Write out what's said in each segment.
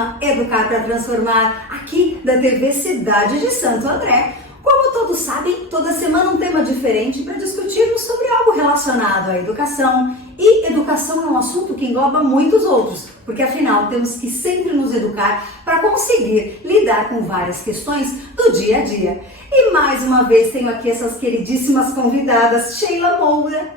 programa Educar para Transformar, aqui da TV Cidade de Santo André. Como todos sabem, toda semana um tema diferente para discutirmos sobre algo relacionado à educação. E educação é um assunto que engloba muitos outros, porque afinal temos que sempre nos educar para conseguir lidar com várias questões do dia a dia. E mais uma vez tenho aqui essas queridíssimas convidadas, Sheila Moura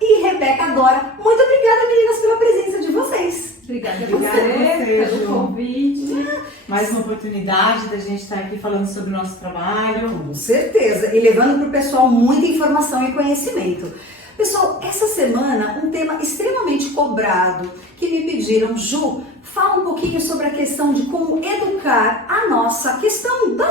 e Rebeca Dora. Muito obrigada, meninas, pela presença de vocês. Obrigada a você pelo convite. Mais uma oportunidade da gente estar aqui falando sobre o nosso trabalho. Com certeza, e levando para o pessoal muita informação e conhecimento. Pessoal, essa semana um tema extremamente cobrado que me pediram, Ju, fala um pouquinho sobre a questão de como educar a nossa questão da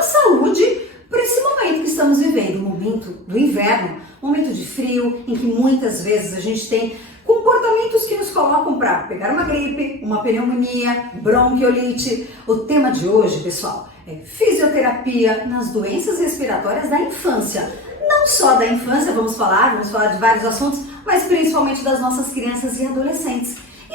saúde para esse momento que estamos vivendo, o momento do inverno, momento de frio, em que muitas vezes a gente tem comportamentos que nos colocam para pegar uma gripe, uma pneumonia, bronquiolite. O tema de hoje, pessoal, é fisioterapia nas doenças respiratórias da infância. Não só da infância, vamos falar de vários assuntos, mas principalmente das nossas crianças e adolescentes. E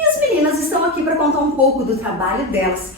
as meninas estão aqui para contar um pouco do trabalho delas.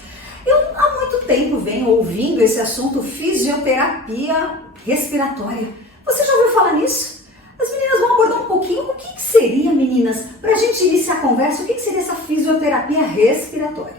Eu há muito tempo venho ouvindo esse assunto fisioterapia respiratória. Você já ouviu falar nisso? As meninas vão abordar um pouquinho o que seria, meninas, para a gente iniciar a conversa, o que seria essa fisioterapia respiratória?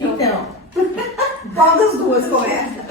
Então, qual das duas começa?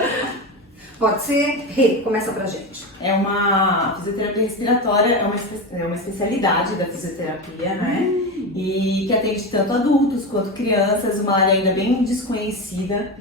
Pode ser Rê, começa pra gente. é uma fisioterapia respiratória, é uma especialidade da fisioterapia, né? E que atende tanto adultos quanto crianças, uma área ainda bem desconhecida,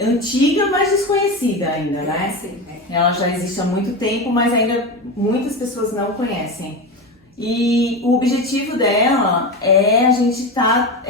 antiga, mas desconhecida ainda, né? Sim. Ela já existe há muito tempo, mas ainda muitas pessoas não conhecem. E o objetivo dela é a gente estar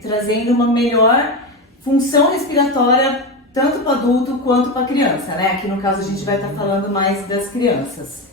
trazendo uma melhor função respiratória tanto para adulto quanto para criança, né? Aqui no caso a gente vai estar falando mais das crianças.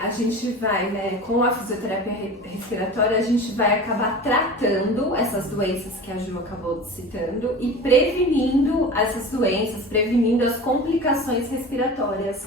A gente vai, né, com a fisioterapia respiratória, a gente vai acabar tratando essas doenças que a Ju acabou citando e prevenindo essas doenças, prevenindo as complicações respiratórias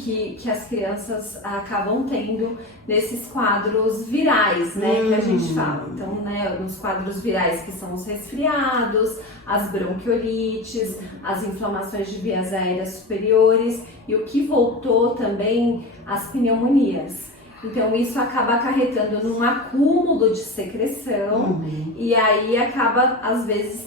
que as crianças acabam tendo nesses quadros virais, né, que a gente fala. Então, né, nos quadros virais que são os resfriados, as bronquiolites, as inflamações de vias aéreas superiores e o que voltou também, as pneumonias. Então isso acaba acarretando num acúmulo de secreção e aí acaba às vezes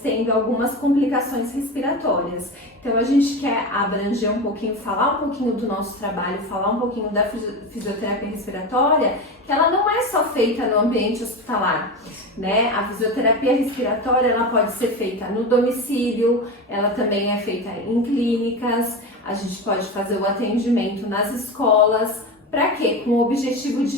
tendo algumas complicações respiratórias. Então a gente quer abranger um pouquinho, falar um pouquinho do nosso trabalho, falar um pouquinho da fisioterapia respiratória, que ela não é só feita no ambiente hospitalar, né? A fisioterapia respiratória ela pode ser feita no domicílio, ela também é feita em clínicas, a gente pode fazer o atendimento nas escolas. Para quê? Com o objetivo de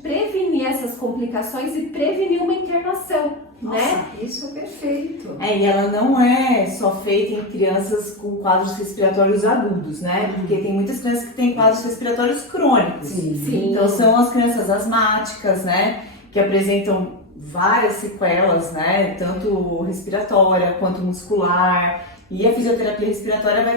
prevenir essas complicações e prevenir uma internação, Nossa, né? isso é perfeito. E ela não é só feita em crianças com quadros respiratórios agudos, né? Porque tem muitas crianças que têm quadros respiratórios crônicos. Sim. Então são as crianças asmáticas, né? Que apresentam várias sequelas, né? Tanto respiratória quanto muscular. E a fisioterapia respiratória vai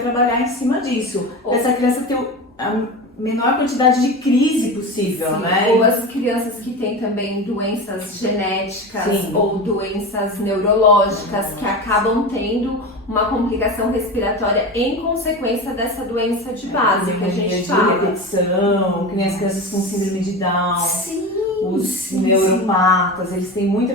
trabalhar em cima disso. Essa criança ter a menor quantidade de crise possível, Sim, né? ou as crianças que têm também doenças genéticas ou doenças neurológicas que acabam tendo uma complicação respiratória em consequência dessa doença de base que a gente fala. Repetição, que nem as crianças com síndrome de Down. Sim. Os neuropatas, eles têm muita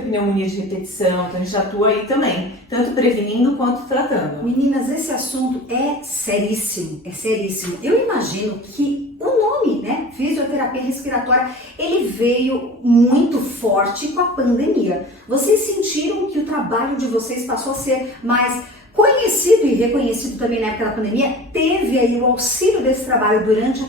pneumonia de repetição, então a gente atua aí também, tanto prevenindo quanto tratando. Meninas, esse assunto é seríssimo, é seríssimo. Eu imagino que o nome, né, fisioterapia respiratória, ele veio muito forte com a pandemia. Vocês sentiram que o trabalho de vocês passou a ser mais conhecido e reconhecido também na época da pandemia? Teve aí o auxílio desse trabalho durante a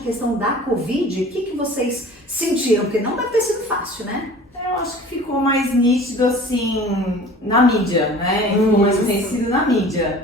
questão da Covid? O que vocês sentiram? Porque não deve ter sido fácil, né? Eu acho que ficou mais nítido assim na mídia, né? Ficou mais conhecido na mídia.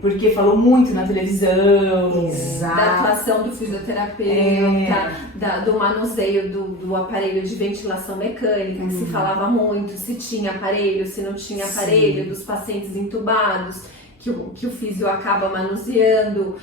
Porque falou muito na televisão. Exato. Da atuação do fisioterapeuta, do manuseio do aparelho de ventilação mecânica, que se falava muito, se tinha aparelho, se não tinha aparelho, dos pacientes entubados. que o físio acaba manuseando,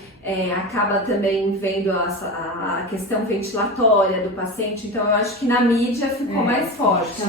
acaba também vendo a questão ventilatória do paciente. Então, eu acho que na mídia ficou mais forte.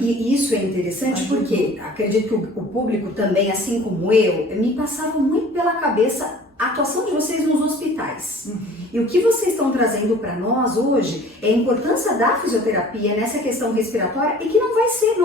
E isso é interessante porque acredito que o público também, assim como eu, me passava muito pela cabeça a atuação de vocês nos hospitais. E o que vocês estão trazendo para nós hoje é a importância da fisioterapia nessa questão respiratória e que não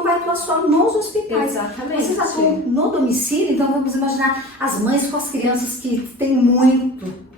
vai atuar só nos hospitais. Exatamente. Vocês atuam no domicílio, então vamos imaginar as mães com as crianças que têm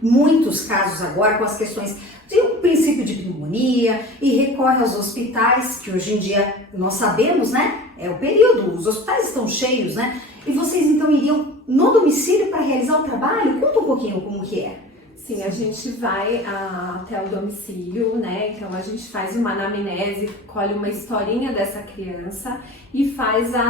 muitos casos agora com as questões de um princípio de pneumonia e recorre aos hospitais, que hoje em dia nós sabemos, né? É o período, os hospitais estão cheios, né? E vocês então iriam no domicílio para realizar o trabalho? Conta um pouquinho como que é. Sim, a gente vai até o domicílio, né? Então a gente faz uma anamnese, colhe uma historinha dessa criança e faz a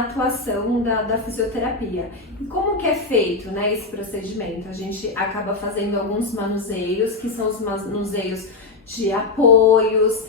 atuação da fisioterapia. E como que é feito, né, esse procedimento? A gente acaba fazendo alguns manuseios, que são os manuseios de apoios,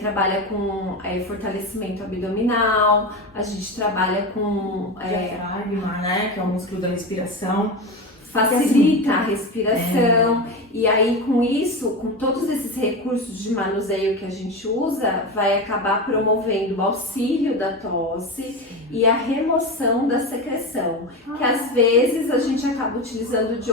trabalha com fortalecimento abdominal, a gente trabalha com diafragma, né, que é o músculo da respiração. Facilita a respiração e aí com isso, com todos esses recursos de manuseio que a gente usa, vai acabar promovendo o auxílio da tosse e a remoção da secreção, que às vezes a gente acaba utilizando de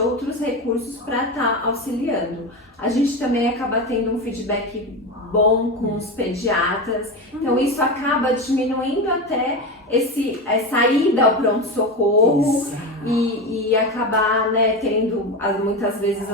outros recursos para estar auxiliando. A gente também acaba tendo um feedback bom com os pediatras, então isso acaba diminuindo até essa ida ao pronto-socorro e acabar, né, tendo muitas vezes,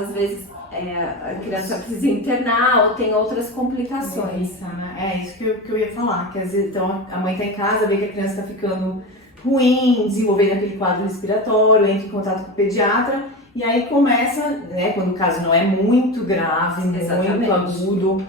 a criança precisa internar ou tem outras complicações. É isso que eu ia falar, que às vezes então, a mãe está em casa, vê que a criança está ficando ruim, desenvolvendo aquele quadro respiratório, entra em contato com o pediatra e aí começa, né, quando o caso não é muito grave, muito agudo,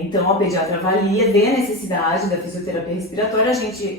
então a pediatra avalia, vê a necessidade da fisioterapia respiratória,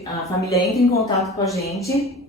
a família entra em contato com a gente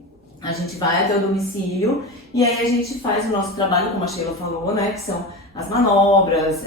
vai até o domicílio e aí a gente faz o nosso trabalho, como a Sheila falou, né, que são as manobras,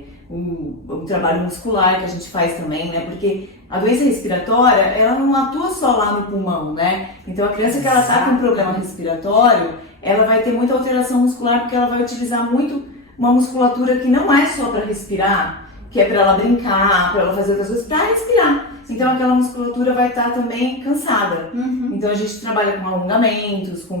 o trabalho muscular que a gente faz também, né, porque a doença respiratória, ela não atua só lá no pulmão, né, então a criança que ela está com um problema respiratório, ela vai ter muita alteração muscular porque ela vai utilizar muito uma musculatura que não é só para respirar, que é para ela brincar, para ela fazer outras coisas, para respirar. Então aquela musculatura vai estar também cansada. Então a gente trabalha com alongamentos, com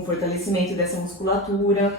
fortalecimento dessa musculatura,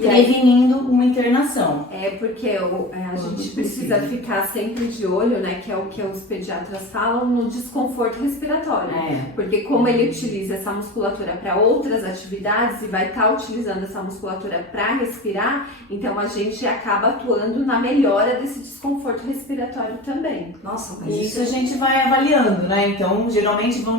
prevenindo uma internação. Porque a gente precisa ficar sempre de olho, né, que é o que os pediatras falam, no desconforto respiratório. Porque como ele utiliza essa musculatura para outras atividades e vai estar utilizando essa musculatura para respirar, então a gente acaba atuando na melhora desse desconforto respiratório também. Nossa, mas isso a gente vai avaliando, né? Então, geralmente vão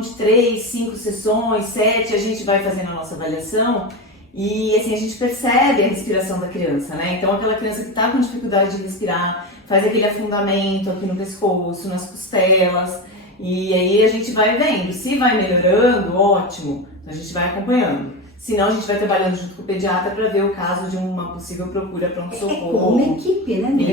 de 3, 5 sessões, 7, a gente vai fazendo a nossa avaliação e assim a gente percebe a respiração da criança, né? Então, aquela criança que está com dificuldade de respirar, faz aquele afundamento aqui no pescoço, nas costelas, e aí a gente vai vendo. Se vai melhorando, ótimo, a gente vai acompanhando. Senão a gente vai trabalhando junto com o pediatra para ver o caso de uma possível procura pronto-socorro. É como uma equipe, né, Nilson?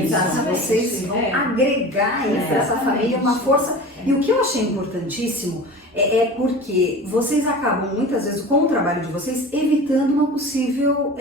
Exatamente. Vocês vão agregar para essa família uma força. E o que eu achei importantíssimo é porque vocês acabam, muitas vezes, com o trabalho de vocês, evitando uma possível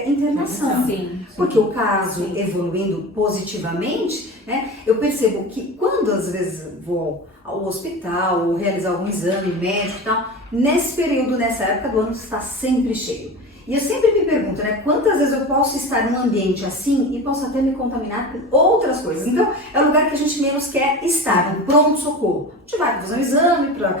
internação. Sim. Porque o caso evoluindo positivamente, né, eu percebo que quando às vezes vou ao hospital ou realizar algum exame médico e tal, nesse período, nessa época do ano, está sempre cheio. E eu sempre me pergunto, né, quantas vezes eu posso estar num ambiente assim e posso até me contaminar com outras coisas. Então, é o lugar que a gente menos quer estar, no pronto-socorro. A gente vai fazer um exame para,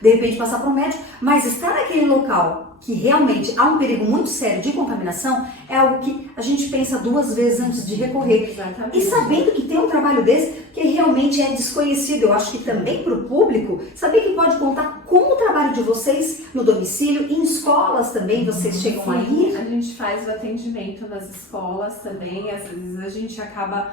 de repente, passar para o médico, mas estar naquele local que realmente há um perigo muito sério de contaminação é algo que a gente pensa 2 vezes antes de recorrer. Exatamente. E sabendo que tem um trabalho desse que realmente é desconhecido, eu acho que também para o público, saber que pode contar com o trabalho de vocês no domicílio, em escolas também, vocês chegam aí? A gente faz o atendimento nas escolas também, às vezes a gente acaba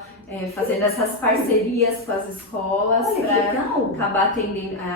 fazendo essas parcerias com as escolas para acabar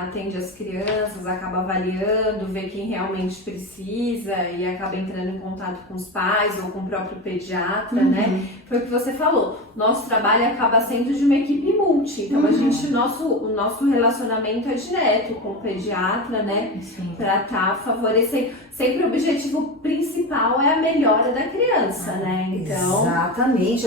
atende as crianças, acaba avaliando, ver quem realmente precisa e acaba entrando em contato com os pais ou com o próprio pediatra, né? Foi o que você falou, nosso trabalho acaba sendo de uma equipe multi, então o nosso relacionamento é direto com o pediatra, pediatra, né? Sim. Para estar favorecendo. Sempre o objetivo principal é a melhora da criança, né? Então, exatamente,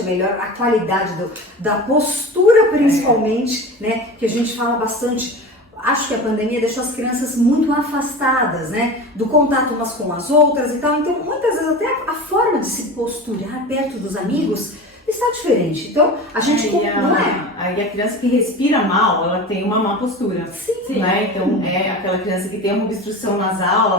a qualidade da postura, principalmente, né? Que a gente fala bastante. Acho que a pandemia deixou as crianças muito afastadas, né? Do contato umas com as outras e tal. Então, muitas vezes até a forma de se posturar perto dos amigos está diferente. Então, a gente não é. Aí a criança que respira mal, ela tem uma má postura. Sim. Né? Então, é aquela criança que tem uma obstrução nasal, ela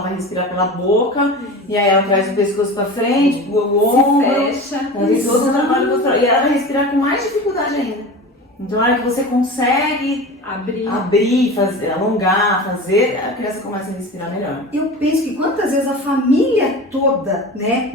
vai respirar pela boca, e aí ela traz o pescoço para frente, o ombro, fecha. e ela vai respirar com mais dificuldade ainda. Então, na hora que você consegue abrir, fazer, alongar, a criança começa a respirar melhor. Eu penso que quantas vezes a família toda, né,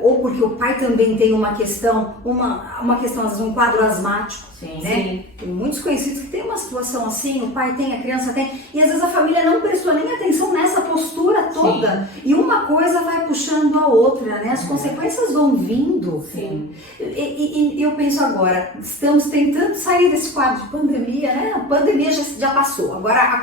ou porque o pai também tem uma questão, às vezes um quadro asmático, Sim, né? sim. Tem muitos conhecidos que tem uma situação assim, o pai tem, a criança tem, e às vezes a família não prestou nem atenção nessa postura toda, e uma coisa vai puxando a outra, né? As consequências vão vindo. Sim. E eu penso agora, estamos tentando sair desse quadro de pandemia, né? A pandemia já passou, agora a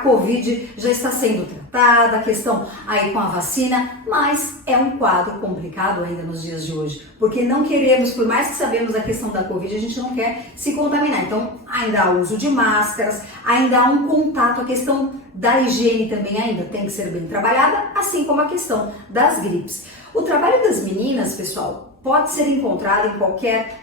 Covid já está sendo tratada, a questão aí com a vacina, mas é um quadro complicado ainda nos dias de hoje, porque não queremos, por mais que sabemos a questão da Covid, a gente não quer se contaminar. Então, ainda há uso de máscaras, ainda há um contato, a questão da higiene também ainda tem que ser bem trabalhada, assim como a questão das gripes. O trabalho das meninas, pessoal, pode ser encontrado em qualquer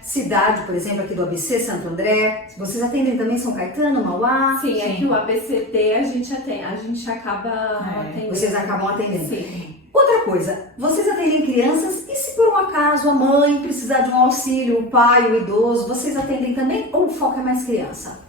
cidade, por exemplo, aqui do ABC, Santo André. Vocês atendem também São Caetano, Mauá? Sim, aqui o ABCD a gente acaba atendendo. Vocês acabam atendendo. Sim. Outra coisa, vocês atendem crianças e se por um acaso a mãe precisar de um auxílio, o pai, o idoso, vocês atendem também ou o foco é mais criança?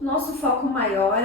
Nosso foco maior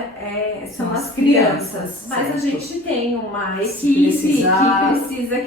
são as crianças, mas certo. A gente tem uma equipe que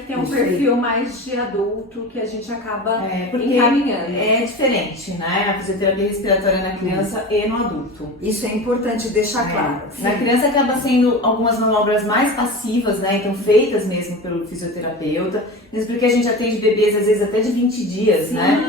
tem um Perfeito. perfil mais de adulto que a gente acaba porque encaminhando. É diferente, né? A fisioterapia respiratória na criança e no adulto. Isso é importante deixar claro. Na criança acaba sendo algumas manobras mais passivas, né? Então feitas mesmo pelo fisioterapeuta, mesmo porque a gente atende bebês às vezes até de 20 dias, né?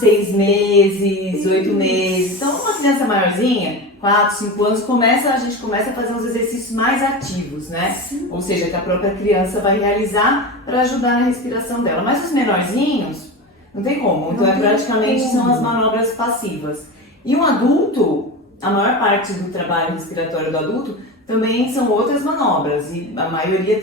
6 meses, 8 meses. Então uma criança maiorzinha, 4, 5 anos, a gente começa a fazer uns exercícios mais ativos, né? Sim. Ou seja, que a própria criança vai realizar para ajudar na respiração dela. Mas os menorzinhos, não tem como. Então praticamente são as manobras passivas. E um adulto, a maior parte do trabalho respiratório do adulto também são outras manobras. E a maioria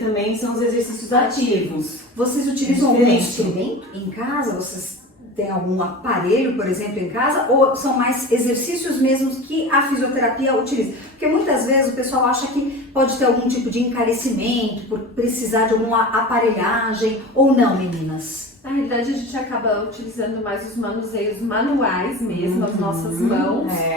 também são os exercícios ativos. Vocês utilizam algum instrumento em casa? Vocês têm algum aparelho, por exemplo, em casa? Ou são mais exercícios mesmos que a fisioterapia utiliza? Porque muitas vezes o pessoal acha que pode ter algum tipo de encarecimento por precisar de alguma aparelhagem ou não, meninas? Na realidade, a gente acaba utilizando mais os manuseios manuais mesmo, as nossas mãos.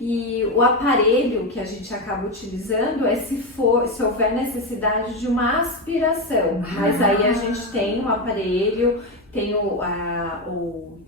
E o aparelho que a gente acaba utilizando é se houver necessidade de uma aspiração. Mas aí a gente tem um aparelho, tem o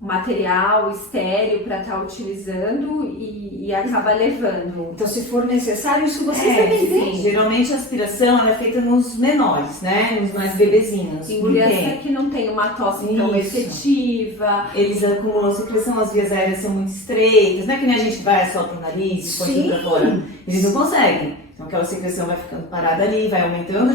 material estéreo para estar utilizando e acaba levando. Então, se for necessário, isso vocês também têm? Geralmente a aspiração ela é feita nos menores, né? Nos mais bebezinhos. Em criança que não tem uma tosse tão efetiva. Eles acumulam secreção, as vias aéreas são muito estreitas, não é que nem a gente vai só pro nariz, põe tudo pra fora. Eles não conseguem. Então aquela secreção vai ficando parada ali, vai aumentando o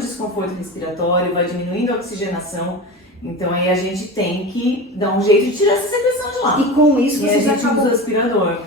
desconforto respiratório, vai diminuindo a oxigenação. Então aí a gente tem que dar um jeito de tirar essa secreção de lá. E com isso você já usa o aspirador.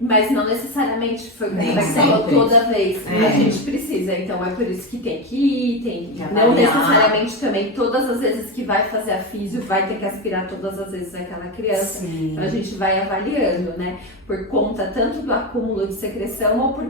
Mas não necessariamente foi o que Nem você falou sempre. toda vez. A gente precisa, então é por isso que tem que ir, não necessariamente também todas as vezes que vai fazer a físio vai ter que aspirar todas as vezes aquela criança. Sim. Então a gente vai avaliando, né? Por conta tanto do acúmulo de secreção ou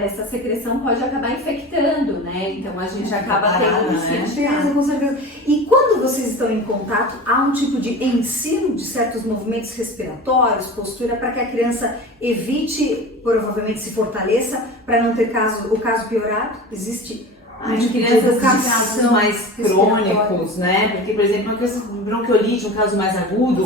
essa secreção pode acabar infectando, né? Então a gente acaba tendo que Com certeza, com certeza. E quando vocês estão em contato, há um tipo de ensino de certos movimentos respiratórios, postura, para que a criança evite, provavelmente se fortaleça, para não ter o caso piorado? Existe Em crianças de casos mais crônicos, né? Porque, por exemplo, uma criança com bronquiolite, um caso mais agudo,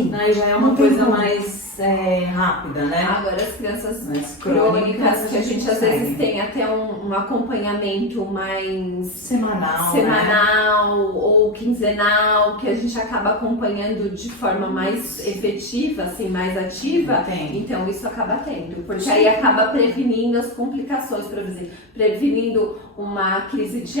aí já é uma coisa mais rápida, né? Agora as crianças Mas crônicas, que a gente às vezes consegue. tem até um acompanhamento mais Semanal, né? semanal ou quinzenal, que a gente acaba acompanhando de forma mais efetiva, assim, mais ativa, Tem. então isso acaba tendo, porque aí acaba prevenindo as complicações, por exemplo, prevenindo uma crise de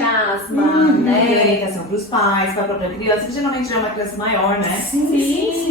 asma, Tem né? orientação para os pais, para a própria criança, que geralmente já é uma criança maior, né? Sim.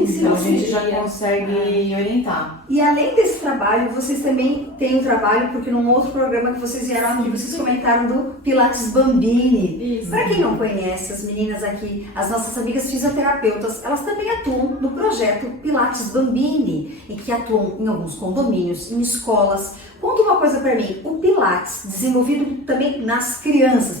Então a gente já sim. consegue orientar. E além desse trabalho, vocês também têm um trabalho, porque num outro programa que vocês vieram aqui, vocês comentaram do Pilates Bambini. Isso. Para quem não conhece, as meninas aqui, as nossas amigas fisioterapeutas, elas também atuam no projeto Pilates Bambini, em que atuam em alguns condomínios, em escolas. Conta uma coisa para mim, o Pilates, desenvolvido também nas crianças,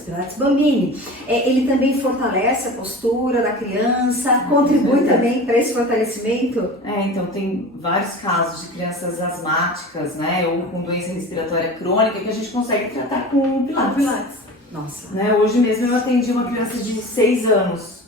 Pilates Bambini, ele também fortalece a postura da criança, contribui também para esse fortalecimento? Então tem vários casos de crianças asmáticas, né? Ou com doença respiratória crônica que a gente consegue tratar com o Pilates. Nossa. Né? Hoje mesmo eu atendi uma criança de 6 anos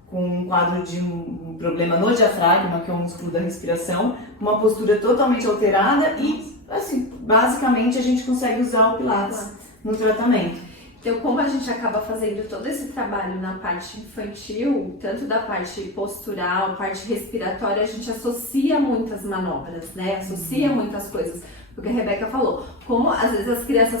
com um quadro de um problema no diafragma, que é o músculo da respiração, uma postura totalmente alterada e, assim, basicamente a gente consegue usar o Pilates no tratamento. Então, como a gente acaba fazendo todo esse trabalho na parte infantil, tanto da parte postural, parte respiratória, a gente associa muitas manobras, né? Associa muitas coisas. O que a Rebeca falou, como às vezes as crianças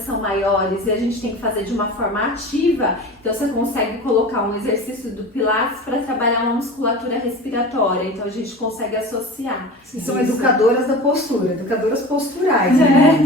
são maiores e a gente tem que fazer de uma forma ativa, então você consegue colocar um exercício do Pilates para trabalhar uma musculatura respiratória, então a gente consegue associar. E são educadoras da postura, educadoras posturais, né?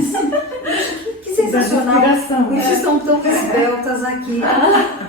Que sensacional! Vocês estão tão esbeltas aqui.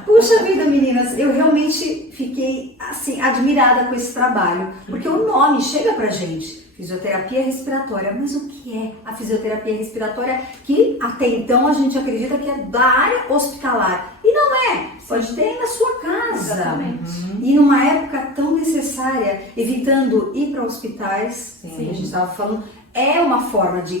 Puxa vida, meninas, eu realmente fiquei assim admirada com esse trabalho, porque o nome chega pra gente. Fisioterapia respiratória, mas o que é a fisioterapia respiratória que até então a gente acredita que é da área hospitalar e não é, pode ter aí na sua casa. Exatamente. E numa época tão necessária, evitando ir para hospitais, Sim. que a gente estava falando, é uma forma de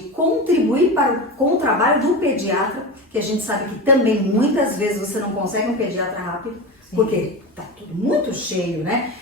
contribuir com o trabalho do pediatra, que a gente sabe que também muitas vezes você não consegue um pediatra rápido, porque tá tudo muito cheio, né?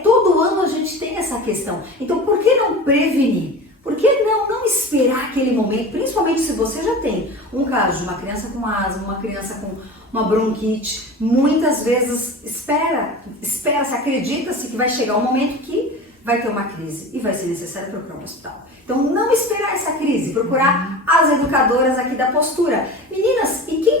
Todo ano a gente tem essa questão. Então, por que não prevenir? Por que não esperar aquele momento? Principalmente se você já tem um caso de uma criança com asma, uma criança com uma bronquite. Muitas vezes espera-se, acredita-se que vai chegar um momento que vai ter uma crise e vai ser necessário procurar um hospital. Então, não esperar essa crise, procurar as educadoras aqui da postura. Meninas, e quem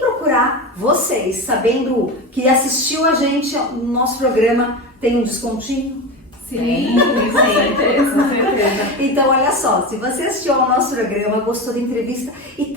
procurar vocês, sabendo que assistiu a gente no nosso programa, tem um descontinho? Sim, com certeza. Então, olha só, se você assistiu ao nosso programa, gostou da entrevista e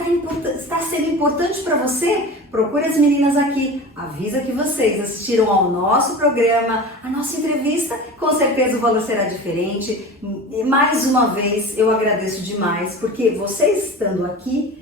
está sendo importante para você, procure as meninas aqui, avisa que vocês assistiram ao nosso programa, a nossa entrevista, com certeza o valor será diferente. E mais uma vez, eu agradeço demais, porque vocês estando aqui,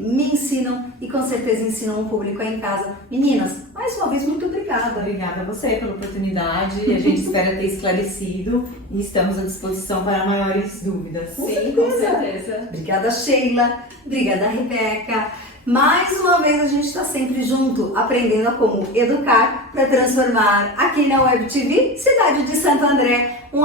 me ensinam e com certeza ensinam o público aí em casa. Meninas, mais uma vez, muito obrigada. Obrigada a você pela oportunidade. A gente espera ter esclarecido e estamos à disposição para maiores dúvidas. Sim, com certeza. Obrigada, Sheila. Obrigada, Rebeca. Mais uma vez a gente está sempre junto, aprendendo a como educar para transformar aqui na Web TV, cidade de Santo André. Um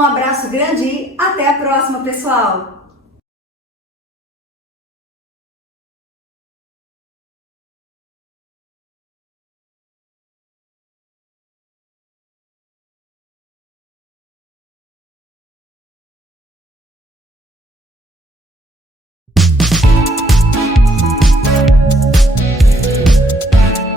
abraço grande e até a próxima, pessoal!